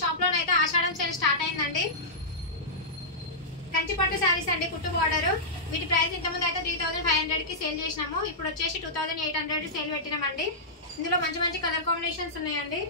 Shop లోనైతే ఆషాఢం sale start అయిందండి. కంచిపట్టు శారీస్ అండి, కుట్టు బార్డర్. వీటి ప్రైస్ ఇంతకుముందు అయితే 3500 కి సేల్ చేసినాము. ఇప్పుడు వచ్చేసి 2800 సేల్ పెట్టినామండి. ఇందులో మంచి మంచి కలర్ కాంబినేషన్స్ ఉన్నాయండి.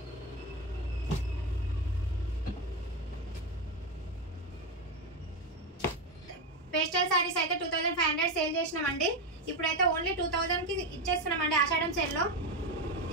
పేస్టల్ శారీస్ అయితే 2500 సేల్ చేసినామండి. ఇప్పుడైతే ఓన్లీ 2000 కి ఇచ్చేస్తున్నామండి ఆషాఢం సేల్ లో.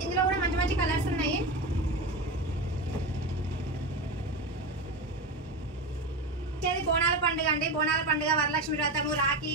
ఇందులో కూడా మంచి మంచి కలర్స్ ఉన్నాయి. బోనాల పండుగ అండి, బోనాల పండుగ, వరలక్ష్మి వ్రతము, రాఖీ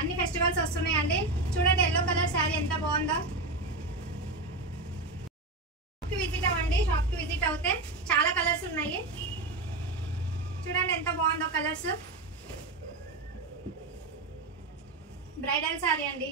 అన్ని ఫెస్టివల్స్ వస్తున్నాయండి. చూడండి ఎల్లో కలర్ శారీ ఎంత బాగుందో. విజిట్ అవ్వండి, షాప్ కి విజిట్ అవుతే చాలా కలర్స్ ఉన్నాయి. చూడండి ఎంత బాగుందో కలర్స్. బ్రైడల్ శారీ అండి.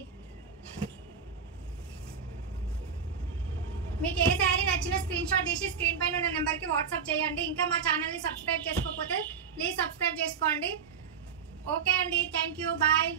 మీకు ఏ శారీ నచ్చిన స్క్రీన్ షాట్ తీసి స్క్రీన్ పైన ఉన్న నెంబర్కి వాట్సాప్ చేయండి. ఇంకా మా ఛానల్ని సబ్స్క్రైబ్ చేసుకోకపోతే ప్లీజ్ సబ్స్క్రైబ్ చేసుకోండి. ఓకే అండి, థ్యాంక్ యూ, బాయ్.